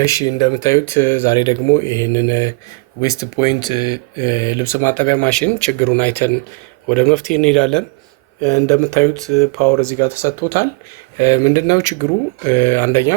እሺ እንደምታዩት ዛሬ ደግሞ ይሄንን ዌስት ፖይንት ልብስ ማጠቢያ ማሽን ችግሩን አይተን ወደ መፍትሄ እንሄዳለን። እንደምታዩት ፓወር እዚህ ጋር ተሰጥቶታል። ምንድነው ችግሩ? አንደኛ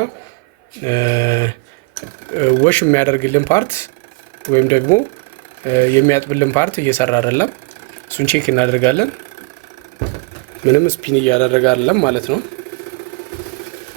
ወሽ የሚያደርግልን ፓርት ወይም ደግሞ የሚያጥብልን ፓርት እየሰራ አይደለም። እሱን ቼክ እናደርጋለን። ምንም ስፒን እያደረገ አይደለም ማለት ነው።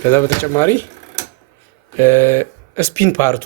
ከዛ በተጨማሪ ስፒን ፓርቱ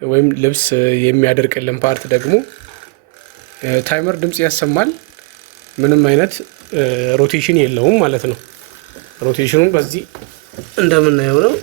ወይም ልብስ የሚያደርቅልን ፓርት ደግሞ ታይመር ድምጽ ያሰማል። ምንም አይነት ሮቴሽን የለውም ማለት ነው። ሮቴሽኑን በዚህ እንደምናየው ነው።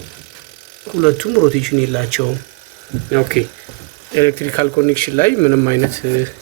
ሁለቱም ሮቴሽን የላቸውም። ኦኬ፣ ኤሌክትሪካል ኮኔክሽን ላይ ምንም አይነት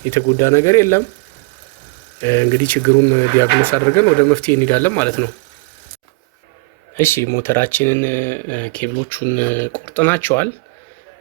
የተጎዳ ነገር የለም። እንግዲህ ችግሩን ዲያግኖስ አድርገን ወደ መፍትሄ እንሄዳለን ማለት ነው። እሺ ሞተራችንን ኬብሎቹን ቆርጠናቸዋል።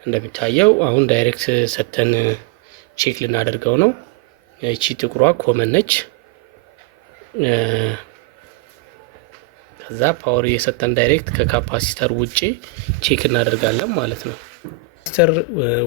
እንደሚታየው አሁን ዳይሬክት ሰተን ቼክ ልናደርገው ነው። እቺ ጥቁሯ ኮመን ነች። ከዛ ፓወር እየሰጠን ዳይሬክት ከካፓሲተር ውጪ ቼክ እናደርጋለን ማለት ነው። ካፓሲተር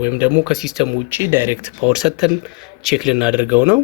ወይም ደግሞ ከሲስተም ውጪ ዳይሬክት ፓወር ሰተን ቼክ ልናደርገው ነው።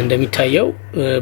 እንደሚታየው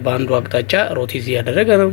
በአንዱ አቅጣጫ ሮቴት እያደረገ ነው።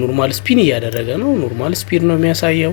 ኖርማል ስፒን እያደረገ ነው። ኖርማል ስፒድ ነው የሚያሳየው።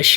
እሺ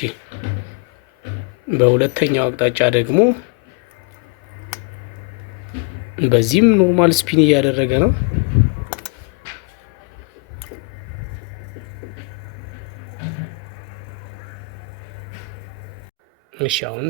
በሁለተኛው አቅጣጫ ደግሞ በዚህም ኖርማል ስፒን እያደረገ ነው። እሺ አሁን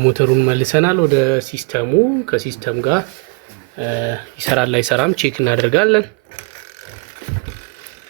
ሞተሩን መልሰናል ወደ ሲስተሙ። ከሲስተም ጋር ይሰራል አይሰራም ቼክ እናደርጋለን።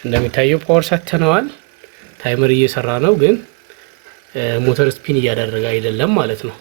እንደሚታየው ፓወር ሰተነዋል። ታይመር እየሰራ ነው፣ ግን ሞተር ስፒን እያደረገ አይደለም ማለት ነው።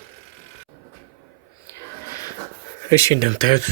እሺ እንደምታዩት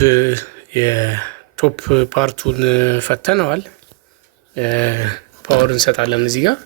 የቶፕ ፓርቱን ፈተነዋል። ፓወር እንሰጣለን እዚህ ጋር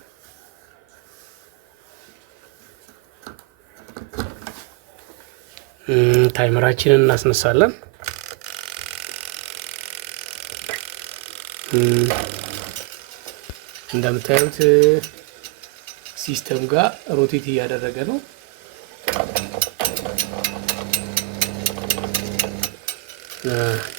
ታይመራችንን እናስነሳለን። እንደምታዩት ሲስተም ጋር ሮቴት እያደረገ ነው።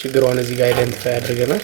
ችግሯን እዚህ ጋር አይደንቲፋይ አድርገናል።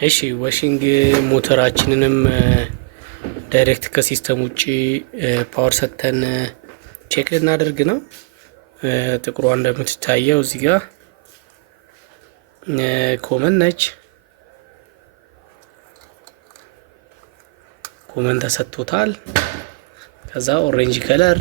እሺ ዋሺንግ ሞተራችንንም ዳይሬክት ከሲስተም ውጪ ፓወር ሰተን ቼክ ልናደርግ ነው። ጥቁሯ እንደምትታየው እዚህ ጋር ኮመን ነች። ኮመን ተሰጥቶታል። ከዛ ኦሬንጅ ከለር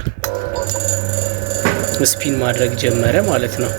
ስፒን ማድረግ ጀመረ ማለት ነው።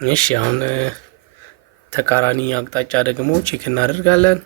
እሺ አሁን ተቃራኒ አቅጣጫ ደግሞ ቼክ እናደርጋለን።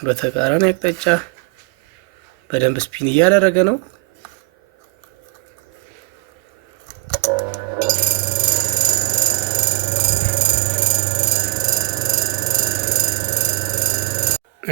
በተቃራኒ አቅጣጫ በደንብ ስፒን እያደረገ ነው።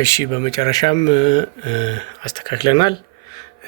እሺ በመጨረሻም አስተካክለናል።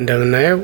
እንደምናየው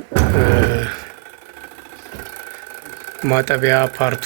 ማጠቢያ ፓርቱ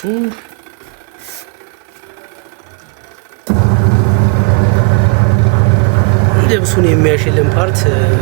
ልብሱን የሚያሽልን ፓርት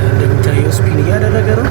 እንደሚታየው ስፒን እያደረገ ነው።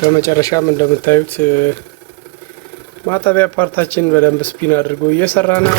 በመጨረሻም እንደምታዩት ማጠቢያ ፓርታችን በደንብ ስፒን አድርጎ እየሰራ ነው።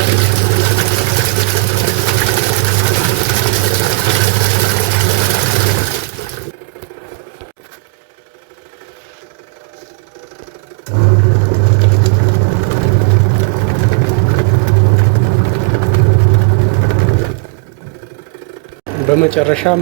በመጨረሻም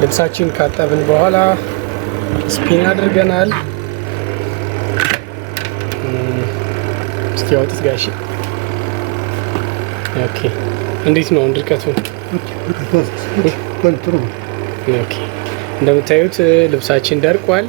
ልብሳችን ካጠብን በኋላ ስፒን አድርገናል። እስኪ አውጥት ጋሺ ኦኬ። እንዴት ነው ድርቀቱ? ኦኬ። እንደምታዩት ልብሳችን ደርቋል።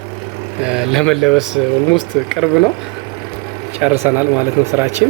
ለመለበስ ኦልሞስት ቅርብ ነው። ጨርሰናል ማለት ነው ስራችን።